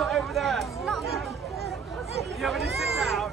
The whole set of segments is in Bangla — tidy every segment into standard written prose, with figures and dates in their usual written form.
over there. You have any sit down?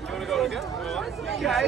You want to go again? Okay. Are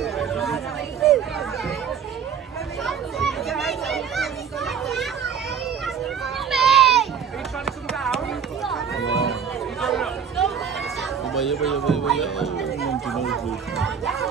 you trying to come down? Are you going up?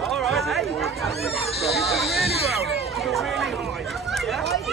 All right, hey. You've done really well. Really high. Yeah? Really, really well.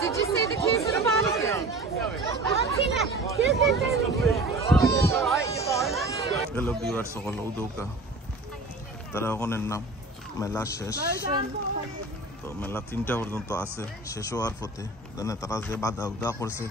Did you see the queue for the Vatican? Hello viewers, সকল উদৌকা তারা ওখানের নাম মেলা শেষ তো মেলা 3টা পর্যন্ত আছে শেষ হওয়ার পথে জানে তারা যে বাধা উদা করছে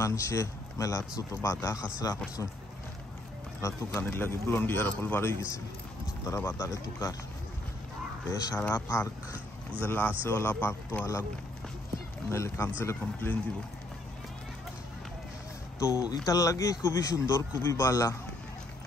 মানুষে মেলা তো বাধা খাসরা করছে তারা তুকানির লাগে ব্লন্ডিয়ার অকল বার হয়ে গেছে তারা বাধারে তুকার সারা পার্ক জেলা আছে ওলা পার্ক তো আলাগ নাহলে কাউন্সিলে কমপ্লেন দিব তো ইটার লাগে খুবই সুন্দর খুবই বালা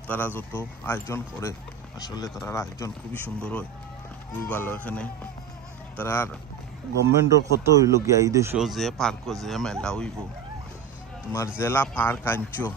তারা যত আয়োজন করে আসলে তারা আয়োজন খুবই সুন্দর হয় খুবই ভালো এখানে তারা গভর্নমেন্টের কত হইল গিয়া এই দেশও যে পার্ক যে মেলা হইব তোমার জেলা পার্ক আনছো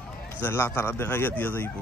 জেলা তারা দেখাইয়া দিয়া যাইব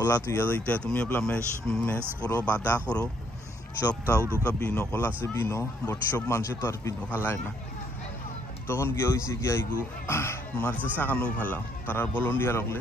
ওলা তুইয়া যাইতে তুমি এগুলা মেস করো বাধা করো সপ্তাহ দুকা বিনো কলা আছে বিনো বট সব মানুষে তো আর বিনো ফালায় না তখন গিয়ে হয়েছে গিয়া এইগু তোমার যে চাকানো ফালাও তারা ভলন্টিয়ার হলে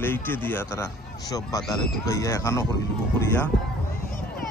লেইটে দিয়া তারা সব বাদারে ঢুকাইয়া এখানো করিব করিয়া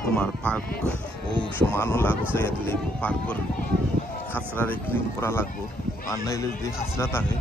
তোমার পার্ক ও সমানও লাগছে দিলে পার্কর খাসরারে ক্লিন করা লাগবো আর নাইলে যদি খাসরা থাকে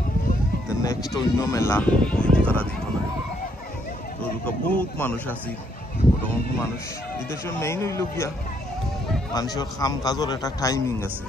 নেক্সট অন্য মেলা হইতে তারা দিত না তো বহুত মানুষ আছে ওরকম মানুষ এই দেশের মেইন হইল গিয়া মানুষের কাম কাজের একটা টাইমিং আছে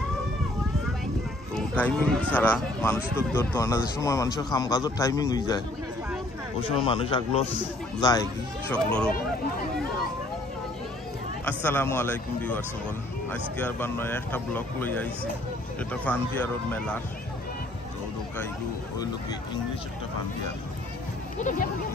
তো টাইমিং ছাড়া মানুষ তো ধরতে হয় না যে সময় মানুষের কাম কাজের টাইমিং হয়ে যায় ওই সময় মানুষ আগলো যায় কি সকলেরও আসসালামু আলাইকুম ভিউয়ার্স সকল আজকে আর বান্নয় একটা ব্লগ লই আইছি এটা ফানফেয়ারের মেলার তো দোকাইগু ওই লোকে ইংলিশ একটা ফানফেয়ার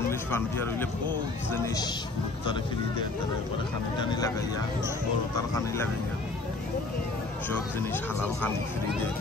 ইংলিশ ফানফেয়ার হইলে বহুত জিনিস তারা ফিরি দেয় তারপরে খানি টানি লাগাইয়া বড় তার খানি লাগাইয়া সব জিনিস হালাল খানি ফিরি দেয়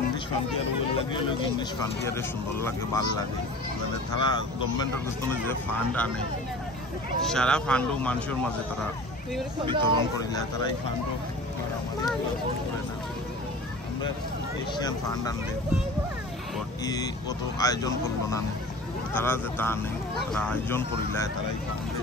ইংলিশ ফানফেয়ার লাগে লোক ইংলিশ ফানফেয়ারে সুন্দর লাগে ভাল লাগে মানে তারা গভর্নমেন্টের পিছনে যে ফান্ড আনে সারা ফান্ডও মানুষের মাঝে তারা বিতরণ করিলে তারা এই ফান্ডও করে না আমরা এশিয়ান ফান্ড আনলে ই কত আয়োজন করলো না তারা যে তা আনে তারা আয়োজন করিলে তারা এই ফান্ডে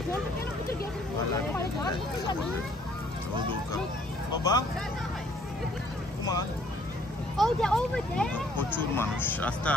বাবা কুমার প্রচুর মানুষ রাস্তা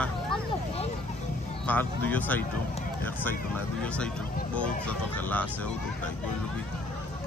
পার্ক দুইও সাইডও এক সাইডও না দুইও সাইডও বহুত যত খেলা আছে ও দুটাই কইলবি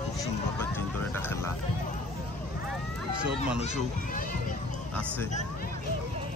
খুব সুন্দর বাচ্চাদের এটা খেলা সব মানুষও আছে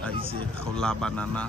আইছে খোলা বানানা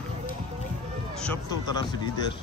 সব তো তারা ফ্রিদের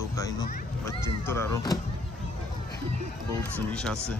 দোকাইন বাচ্চাদের আরো বহুত জিনিস আছে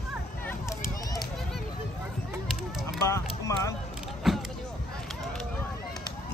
আব্বা কুমার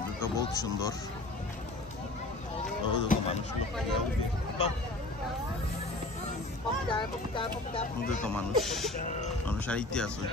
দুটো বহুত সুন্দর মানুষ মানুষ মানুষ আইতে আছে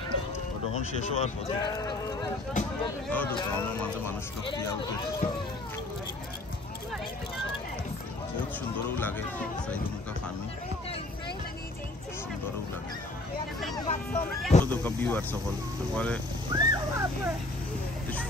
তখন শেষ হওয়ার পর মাঝে মানুষ বহুত সুন্দরও লাগে মুখা পানি সুন্দরও লাগে ভিউয়ার সকল তারপরে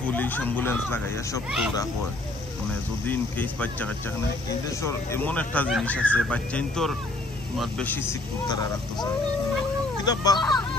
পুলিশ অ্যাম্বুলেন্স লাগাইয়া সব দৌড়া হয় মানে যদি ইনকেস বাচ্চা কাচ্চা এখানে এই দেশের এমন একটা জিনিস আছে বাচ্চা তোর তোমার বেশি সিকিউর তারা রাখতে চায় ঠিক আছে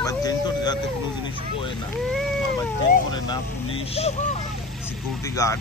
বাচ্চা তোর যাতে কোনো জিনিস পড়ে না বাচ্চা পড়ে না পুলিশ সিকিউরিটি গার্ড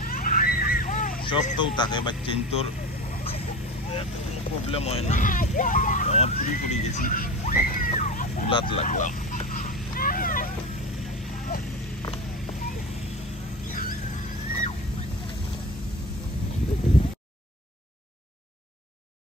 সব তো থাকে বাচ্চা তোর প্রবলেম হয় না আমার পুরি গেছি গুলাত লাগলাম